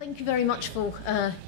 Thank you very much for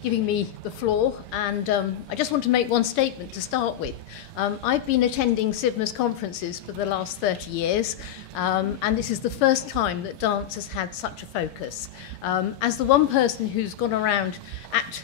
giving me the floor, and I just want to make one statement to start with. I've been attending SIBMAS conferences for the last 30 years, and this is the first time that dance has had such a focus. As the one person who's gone around at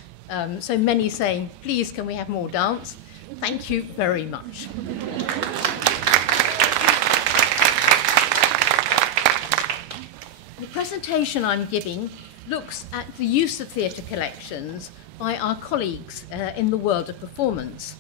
so many saying, please can we have more dance, thank you very much. The presentation I'm giving looks at the use of theatre collections by our colleagues in the world of performance.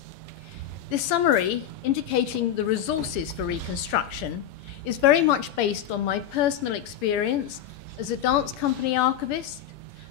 This summary, indicating the resources for Reconstruction, is very much based on my personal experience as a dance company archivist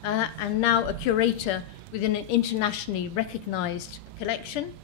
and now a curator within an internationally recognised collection.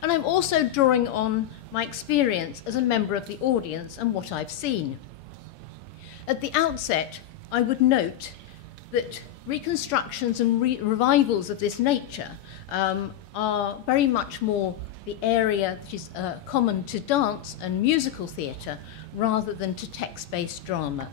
And I'm also drawing on my experience as a member of the audience and what I've seen. At the outset, I would note that reconstructions and revivals of this nature are very much more the area that is common to dance and musical theatre rather than to text-based drama.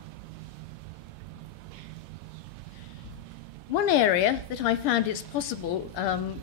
One area that I found it's possible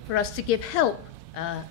for us to give help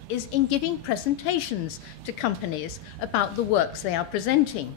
is in giving presentations to companies about the works they are presenting.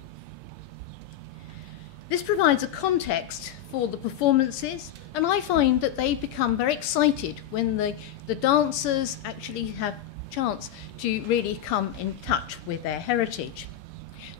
This provides a context for the performances, and I find that they become very excited when the dancers actually have a chance to really come in touch with their heritage.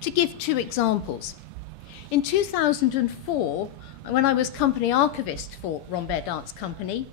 To give two examples, in 2004, when I was company archivist for Rambert Dance Company,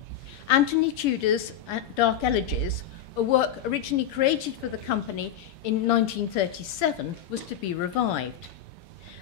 Anthony Tudor's Dark Elegies, a work originally created for the company in 1937, was to be revived.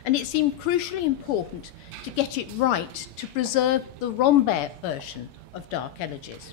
And it seemed crucially important to get it right to preserve the Rambert version of Dark Elegies.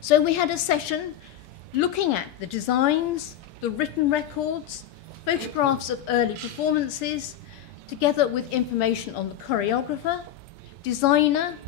So we had a session looking at the designs, the written records, photographs of early performances, together with information on the choreographer, designer,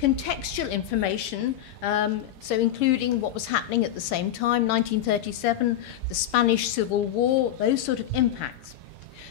contextual information, so including what was happening at the same time, 1937, the Spanish Civil War, those sort of impacts.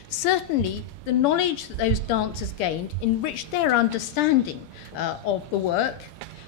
Certainly, the knowledge that those dancers gained enriched their understanding of the work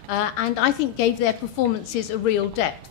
and I think gave their performances a real depth.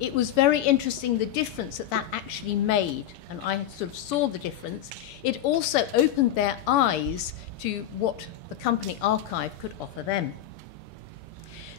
It was very interesting the difference that actually made, and I sort of saw the difference. It also opened their eyes to what the company archive could offer them.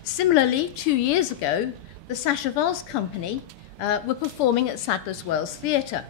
Similarly, 2 years ago, the Sacha Valls Company were performing at Sadler's Wells Theatre.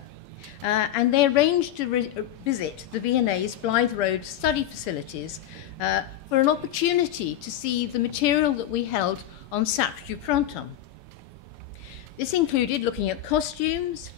And they arranged to visit the V&A's Blythe Road study facilities for an opportunity to see the material that we held on Sacre du Printemps. This included looking at costumes,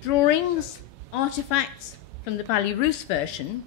drawings, artifacts from the Ballet-Russe version,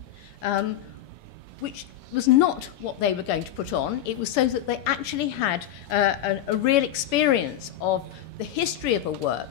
which was not what they were going to put on. It was so that they actually had a real experience of the history of a work,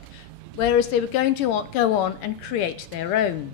whereas they were going to go on and create their own.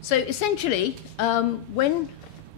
So essentially, when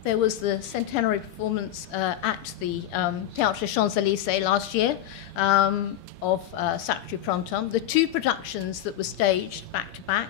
there was the centenary performance at the Théâtre Champs-Élysées last year of Sacre du Printemps, the two productions that were staged back-to-back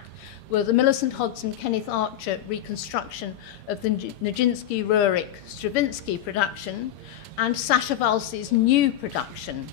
were the Millicent Hodson Kenneth Archer reconstruction of the Nijinsky-Rurik-Stravinsky production and Sacha Valls' new production.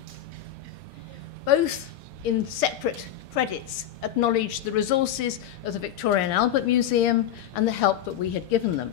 Both, in separate credits, acknowledged the resources of the Victoria and Albert Museum and the help that we had given them.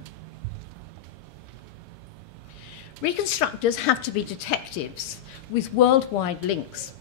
Reconstructors have to be detectives with worldwide links,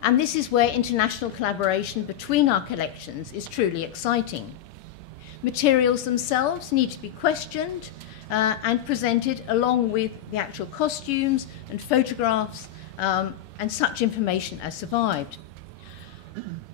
and this is where international collaboration between our collections is truly exciting. Materials themselves need to be questioned and presented along with the actual costumes and photographs and such information as survived.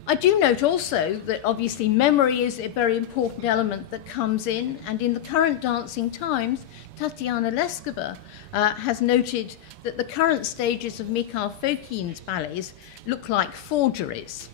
I do note also that obviously memory is a very important element that comes in, and in the current dancing times, Tatiana Leskova has noted that the current stages of Mikhail Fokin's ballets look like forgeries.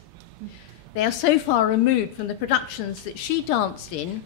They are so far removed from the productions that she danced in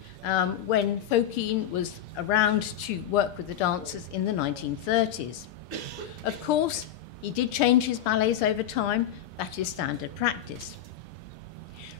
when Fokin was around to work with the dancers in the 1930s. Of course, he did change his ballets over time. That is standard practice.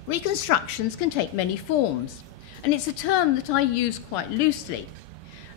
Reconstructions can take many forms, and it's a term that I use quite loosely.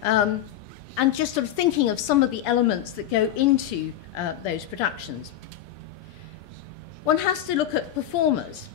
and just sort of thinking of some of the elements that go into those productions. One has to look at performers.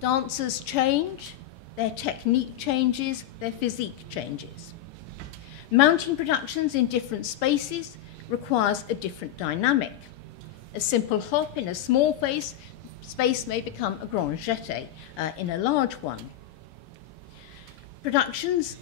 Dancers change, their technique changes, their physique changes. Mounting productions in different spaces requires a different dynamic. A simple hop in a small space may become a grand jeté in a large one. Productions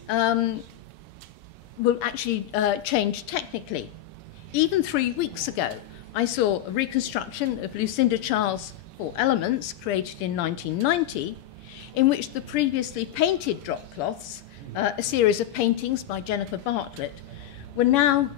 will actually change technically. Even 3 weeks ago, I saw a reconstruction of Lucinda Charles' Four Elements, created in 1990, in which the previously painted drop cloths, a series of paintings by Jennifer Bartlett, were now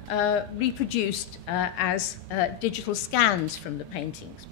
reproduced as digital scans from the paintings.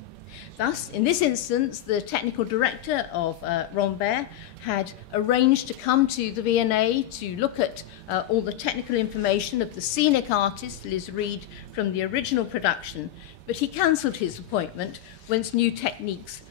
Thus, in this instance, the technical director of Rambert had arranged to come to the V&A to look at all the technical information of the scenic artist, Liz Reed, from the original production, but he cancelled his appointment once new techniques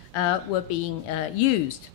were being used.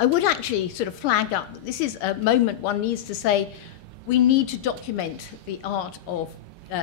I would actually sort of flag up that this is a moment one needs to say, we need to document the art of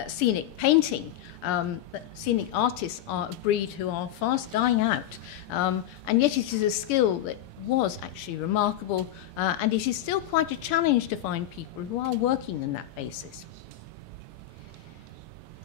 scenic painting. That scenic artists are a breed who are fast dying out, and yet it is a skill that was actually remarkable, and it is still quite a challenge to find people who are working on that basis.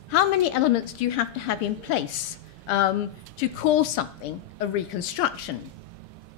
How many elements do you have to have in place to call something a reconstruction?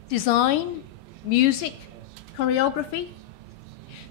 Design, music, choreography?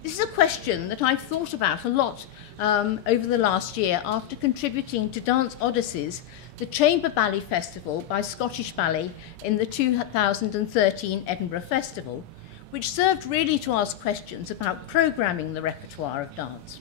This is a question that I've thought about a lot over the last year after contributing to Dance Odysseys, the Chamber Ballet Festival by Scottish Ballet in the 2013 Edinburgh Festival, which served really to ask questions about programming the repertoire of dance.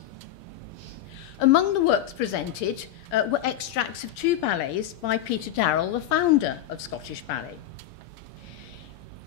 Among the works presented were extracts of two ballets by Peter Darrell, the founder of Scottish Ballet.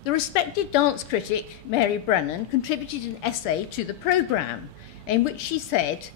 The respected dance critic, Mary Brennan, contributed an essay to the programme in which she said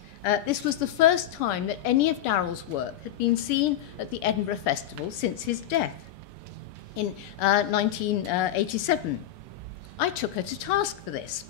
this was the first time that any of Darrell's work had been seen at the Edinburgh Festival since his death in 1987. I took her to task for this.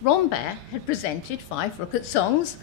Rambert had presented 5 Rocket songs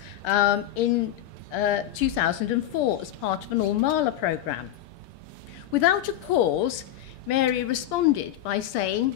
in 2004 as part of an all-Mahler programme. Without a pause, Mary responded by saying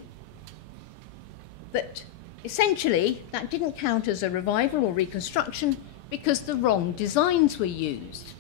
that essentially that didn't count as a revival or reconstruction because the wrong designs were used.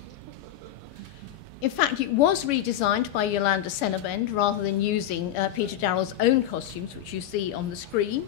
In fact, it was redesigned by Yolanda Senabend rather than using Peter Darrell's own costumes, which you see on the screen.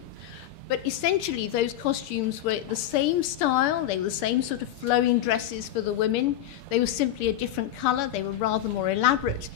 But essentially, those costumes were the same style, they were the same sort of flowing dresses for the women, they were simply a different colour, they were rather more elaborate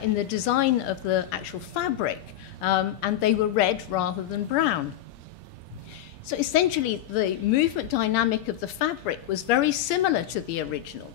in the design of the actual fabric, and they were red rather than brown. So essentially, the movement dynamic of the fabric was very similar to the original.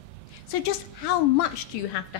So just how much do you have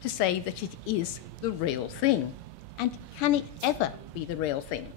to say that it is the real thing? And can it ever be the real thing?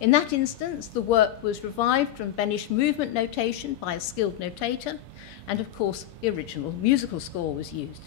In that instance, the work was revived from Benesch movement notation by a skilled notator, and of course, the original musical score was used.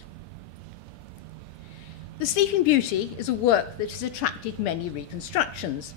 The Sleeping Beauty is a work that has attracted many reconstructions.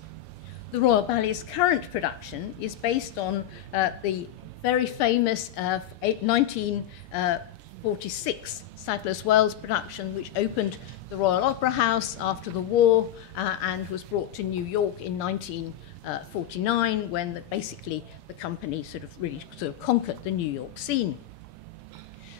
The Royal Ballet's current production is based on the very famous 1946 Sadler's Wells production, which opened the Royal Opera House after the war and was brought to New York in 1949, when basically the company really conquered the New York scene.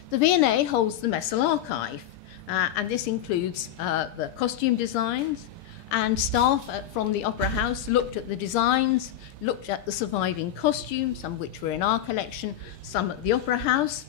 The V&A holds the Messel archive, and this includes the costume designs, and staff from the Opera House looked at the designs, looked at the surviving costumes, some which were in our collection, some at the Opera House.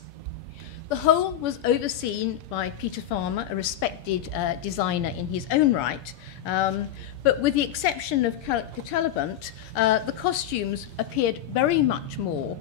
The whole was overseen by Peter Farmer, a respected designer in his own right, but with the exception of Catalabant, the costumes appeared very much more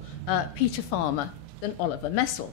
Peter Farmer than Oliver Messel.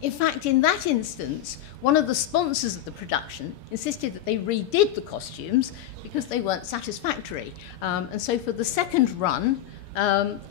In fact, in that instance, one of the sponsors of the production insisted that they redid the costumes because they weren't satisfactory. And so for the second run,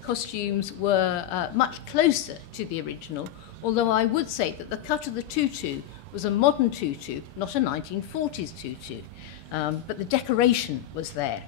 costumes were much closer to the original, although I would say that the cut of the tutu was a modern tutu, not a 1940s tutu, but the decoration was there.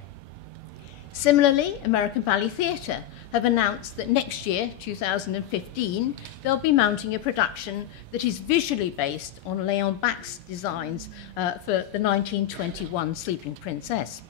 Similarly, American Ballet Theatre have announced that next year, 2015, they'll be mounting a production that is visually based on Leon Bach's designs for the 1921 Sleeping Princess.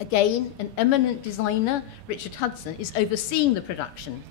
Again, an eminent designer, Richard Hudson, is overseeing the production.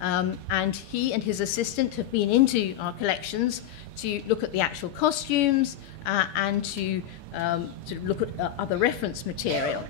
And he and his assistant have been into our collections to look at the actual costumes and to look at other reference material.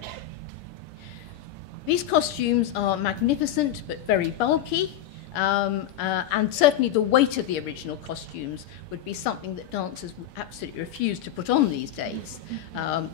These costumes are magnificent but very bulky, and certainly the weight of the original costumes would be something that dancers would absolutely refuse to put on these days.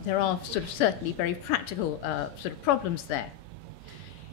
There are certainly very practical problems there.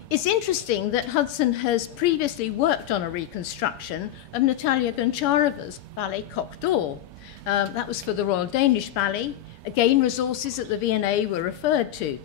It's interesting that Hudson has previously worked on a reconstruction of Natalia Goncharova's ballet Coq d'Or. That was for the Royal Danish Ballet. Again, resources at the V&A were referred to.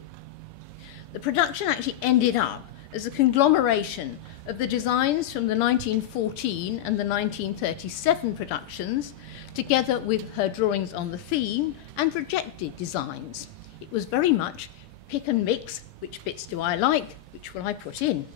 The production actually ended up as a conglomeration of the designs from the 1914 and the 1937 productions, together with her drawings on the theme and rejected designs. It was very much pick and mix, which bits do I like, which will I put in.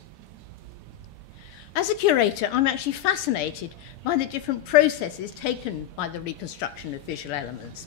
As a curator, I'm actually fascinated by the different processes taken by the reconstruction of visual elements.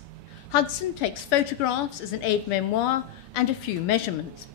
Hudson takes photographs as an aide-memoire and a few measurements.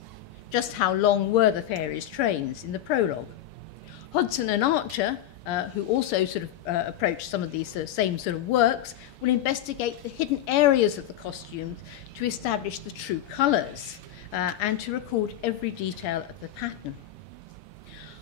Just how long were the fairies' trains in the prologue? Hodson and Archer, who also approach some of these same works, will investigate the hidden areas of the costumes to establish the true colours and to record every detail of the pattern.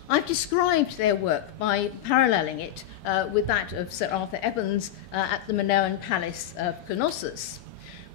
I've described their work by paralleling it with that of Sir Arthur Evans at the Minoan Palace of Knossos,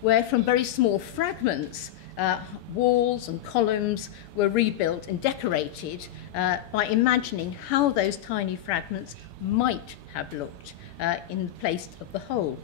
where from very small fragments walls and columns were rebuilt and decorated by imagining how those tiny fragments might have looked in place of the whole.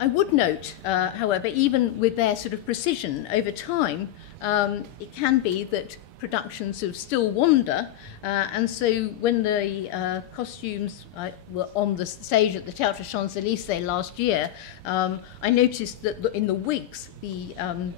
I would note, however, even with their precision over time, it can be that productions still wander, and so when the costumes were on the stage at the Théâtre Champs-Élysées last year, I noticed that in the wigs, you can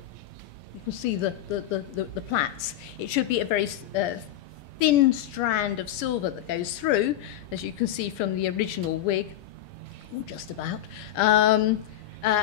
see the plaits. It should be a very thin strand of silver that goes through, as you can see from the original wig, or just about.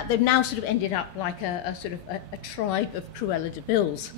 They've now ended up like a tribe of Cruella de Vils.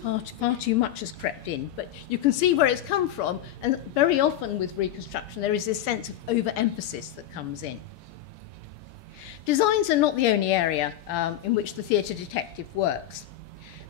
Far too much has crept in, but you can see where it's come from, and very often with reconstruction there is this sense of overemphasis that comes in. Designs are not the only area in which the theatre detective works.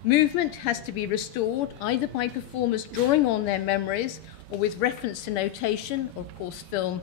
Movement has to be restored either by performers drawing on their memories or with reference to notation, or of course film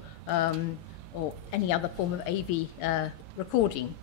or any other form of AV recording.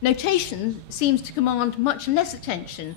Notation seems to command much less attention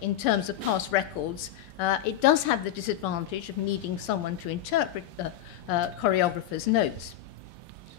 in terms of past records. It does have the disadvantage of needing someone to interpret the choreographer's notes.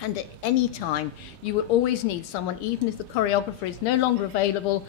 And at any time, you will always need someone, even if the choreographer is no longer available,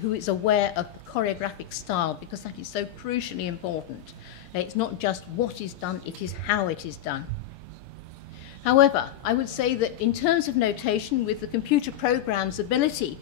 who is aware of the choreographic style, because that is so crucially important. It's not just what is done, it is how it is done. However, I would say that in terms of notation, with the computer program's ability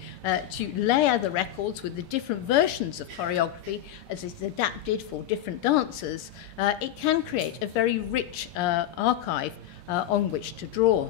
to layer the records with the different versions of choreography as it's adapted for different dancers, it can create a very rich archive on which to draw.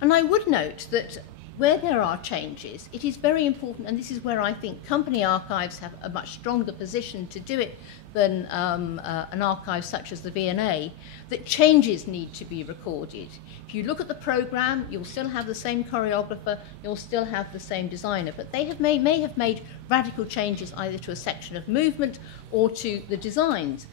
And I would note that where there are changes, it is very important, and this is where I think company archives have a much stronger position to do it than an archive such as the V&A, that changes need to be recorded. If you look at the program, you'll still have the same choreographer, you'll still have the same designer, but they may have made radical changes either to a section of movement or to the designs.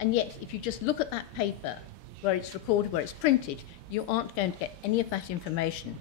And yet, if you just look at that paper, where it's recorded, where it's printed, you aren't going to get any of that information.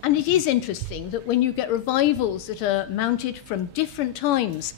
And it is interesting that when you get revivals that are mounted from different times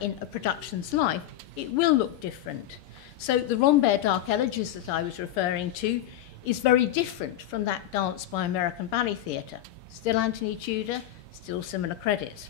in a production's life, it will look different. So the Rambert Dark Elegies that I was referring to is very different from that dance by American Ballet Theatre. Still Anthony Tudor, still similar credits.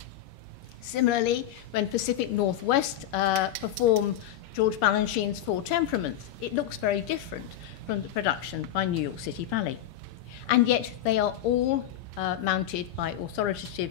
Similarly, when Pacific Northwest perform George Balanchine's Four Temperaments, it looks very different from the production by New York City Ballet. And yet they are all mounted by authoritative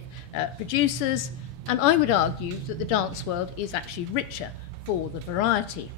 producers, And I would argue that the dance world is actually richer for the variety.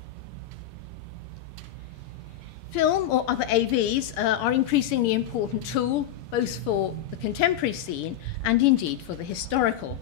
Film or other AVs are increasingly important tool both for the contemporary scene and indeed for the historical.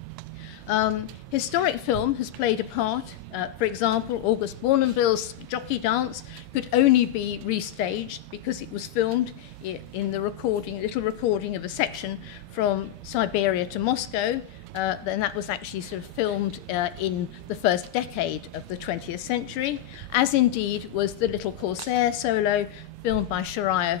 Historic film has played a part. For example, August Bournonville's Jockey Dance could only be restaged because it was filmed in the little recording of a section from Siberia to Moscow. Then that was actually sort of filmed in the first decade of the 20th century, as indeed was the Little Corsair solo filmed by Sharayev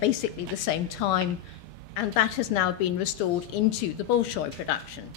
basically the same time, and that has now been restored into the Bolshoi production.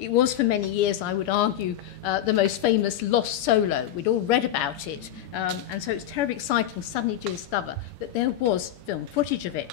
It was for many years, I would argue, the most famous lost solo. We'd all read about it, and so it's terribly exciting suddenly to discover that there was film footage of it.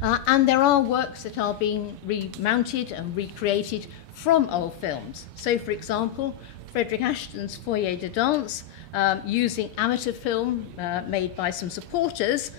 And there are works that are being remounted and recreated from old films. So, for example, Frederick Ashton's Foyer de Danse, using amateur film made by some supporters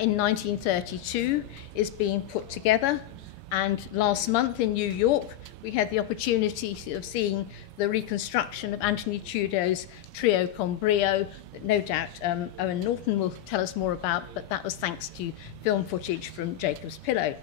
in 1932, is being put together. And last month in New York, we had the opportunity of seeing the reconstruction of Anthony Trudeau's Trio con Brio, that no doubt Owen Norton will tell us more about, but that was thanks to film footage from Jacob's Pillow.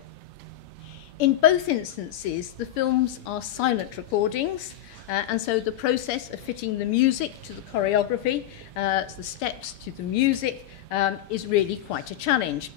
In both instances, the films are silent recordings, and so the process of fitting the music to the choreography, the steps to the music, is really quite a challenge.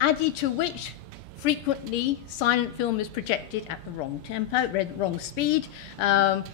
Added to which, frequently, silent film is projected at the wrong tempo, wrong speed,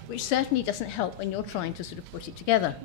which certainly doesn't help when you're trying to sort of put it together.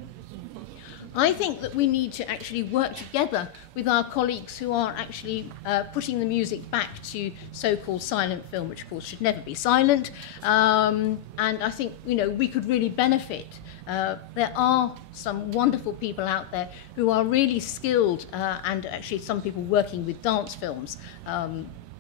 I think that we need to actually work together with our colleagues who are actually putting the music back to so-called silent film, which of course should never be silent. And I think, we could really benefit. There are some wonderful people out there who are really skilled, and actually some people working with dance films.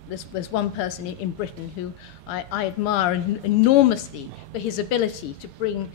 There's one person in Britain who I admire enormously for his ability to bring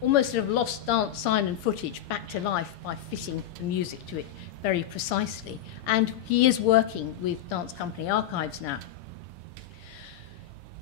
almost sort of lost dance silent footage back to life by fitting the music to it very precisely. And he is working with Dance Company Archives now.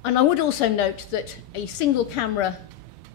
And I would also note that a single camera,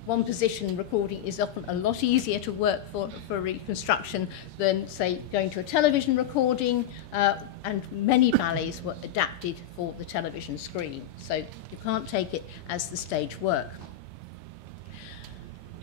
one position recording is often a lot easier to work for reconstruction than, say, going to a television recording, and many ballets were adapted for the television screen, so you can't take it as the stage work.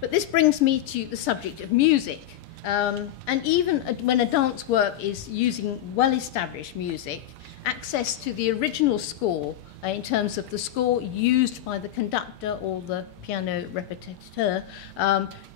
But this brings me to the subject of music, and even when a dance work is using well-established music, access to the original score in terms of the score used by the conductor or the piano répétiteur,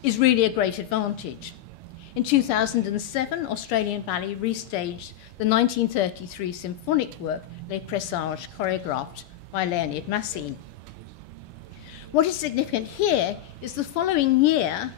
is really a great advantage. In 2007, Australian Ballet restaged the 1933 symphonic work Les Présages, choreographed by Leonid Massine. What is significant here is the following year,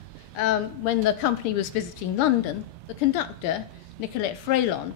when the company was visiting London, the conductor, Nicolette Freylon,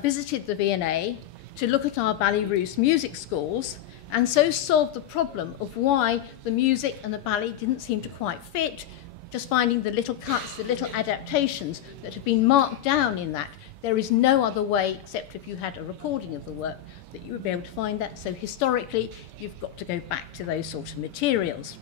visited the V&A to look at our Ballet Russe music scores, and so solved the problem of why the music and the ballet didn't seem to quite fit, just finding the little cuts, the little adaptations that have been marked down in that. There is no other way, except if you had a recording of the work, that you would be able to find that. So historically, you've got to go back to those sort of materials.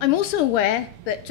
I'm also aware that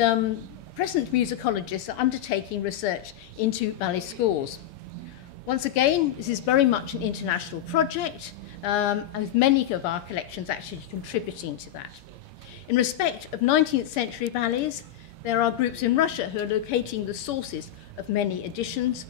present musicologists are undertaking research into ballet scores. Once again, this is very much an international project, and with many of our collections actually contributing to that. In respect of 19th century ballets, there are groups in Russia who are locating the sources of many editions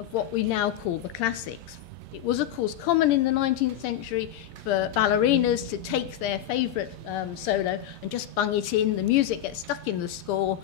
of what we now call the classics. It was, of course, common in the 19th century for ballerinas to take their favourite solo and just bung it in. The music gets stuck in the score,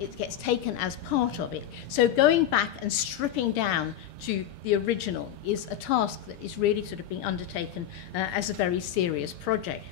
it gets taken as part of it. So going back and stripping down to the original is a task that is really sort of being undertaken as a very serious project.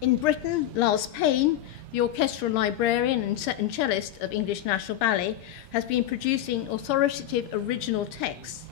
In Britain, Lars Payne, the orchestral librarian and cellist of English National Ballet, has been producing authoritative original texts.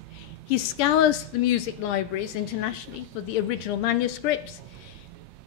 He scours the music libraries internationally for the original manuscripts.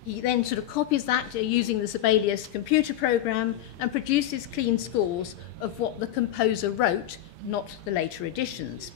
He then sort of copies that using the Sibelius computer program and produces clean scores of what the composer wrote, not the later editions.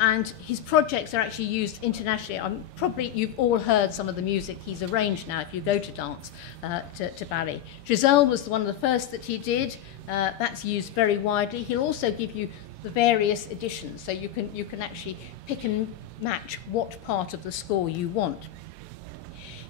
and his projects are actually used internationally. Probably you've all heard some of the music he's arranged now if you go to dance to ballet. Giselle was one of the first that he did. That's used very widely. He'll also give you the various editions, so you can actually pick and match what part of the score you want.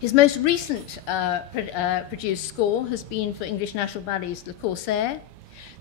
His most recent produced score has been for English National Ballet's Le Corsaire.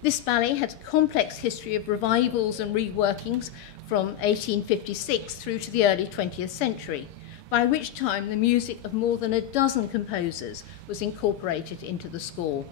This ballet has a complex history of revivals and reworkings from 1856 through to the early 20th century, by which time the music of more than a dozen composers was incorporated into the score.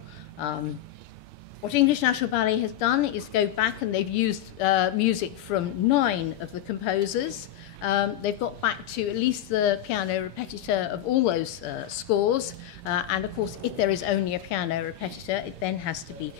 What English National Ballet has done is go back, and they've used music from 9 of the composers. They've got back to at least the piano repetiteur of all those scores, and of course if there is only a piano repetiteur, it then has to be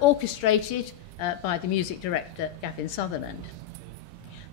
orchestrated by the music director Gavin Sutherland.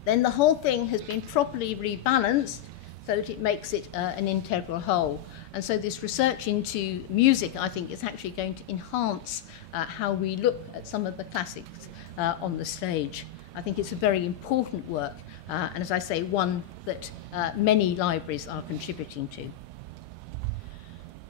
Then the whole thing has been properly rebalanced so that it makes it an integral whole. And so this research into music, I think, is actually going to enhance how we look at some of the classics on the stage. I think it's a very important work, and as I say, one that many libraries are contributing to.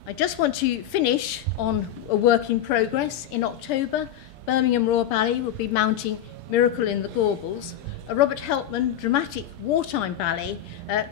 I just want to finish on a work in progress. In October, Birmingham Royal Ballet will be mounting Miracle in the Gaubles, a Robert Helpman dramatic wartime ballet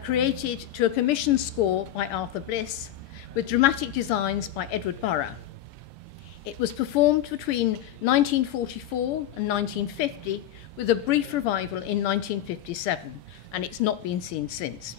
created to a commissioned score by Arthur Bliss, with dramatic designs by Edward Burrough. It was performed between 1944 and 1950, with a brief revival in 1957, and it's not been seen since.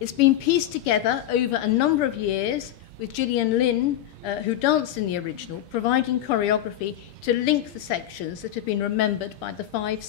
It's been pieced together over a number of years, with Gillian Lynn, who danced in the original, providing choreography to link the sections that have been remembered by the 5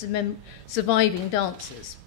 surviving dancers.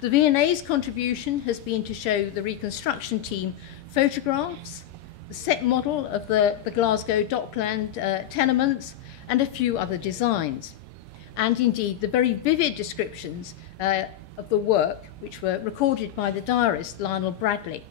The V&A's contribution has been to show the reconstruction team photographs, the set model of the Glasgow Dockland tenements, and a few other designs. And indeed, the very vivid descriptions of the work, which were recorded by the diarist Lionel Bradley.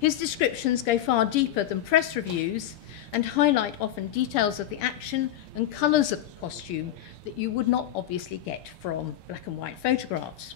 His descriptions go far deeper than press reviews and highlight often details of the action and colours of the costume that you would not obviously get from black and white photographs.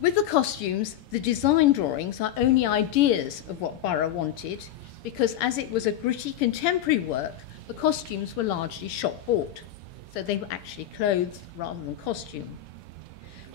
With the costumes, the design drawings are only ideas of what Burrough wanted, because as it was a gritty contemporary work, the costumes were largely shop bought, so they were actually clothes rather than costume.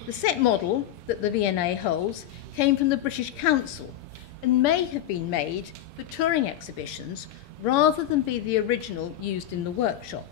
The set model that the V&A holds came from the British Council and may have been made for touring exhibitions rather than be the original used in the workshop.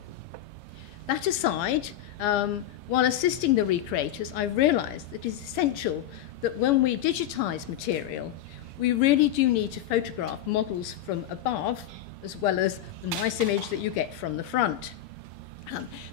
That aside, while assisting the recreators, I realised that it is essential that when we digitise material, we really do need to photograph models from above as well as the nice image that you get from the front.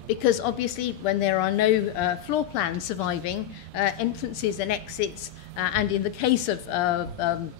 Because obviously when there are no floor plans surviving, entrances and exits, and in the case of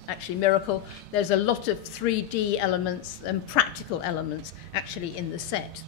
actually Miracle, there's a lot of 3D elements and practical elements actually in the set.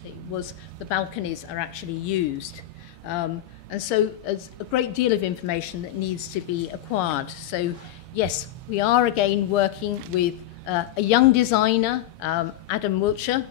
The balconies are actually used. And so there's a great deal of information that needs to be acquired. So yes, we are again working with a young designer, Adam Wiltshire,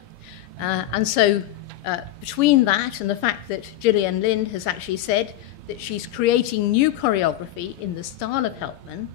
and so between that and the fact that Gillian Lynn has actually said that she's creating new choreography in the style of Helpman,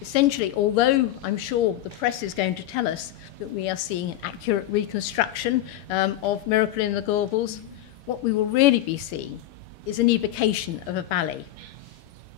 essentially, although I'm sure the press is going to tell us that we are seeing an accurate reconstruction of Miracle in the Gaubles, what we will really be seeing is an evocation of a ballet.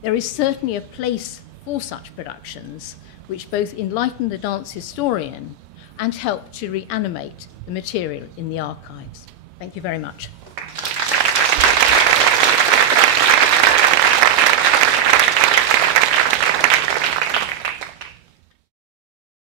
There is certainly a place for such productions which both enlighten the dance historian and help to reanimate the material in the archives. Thank you very much.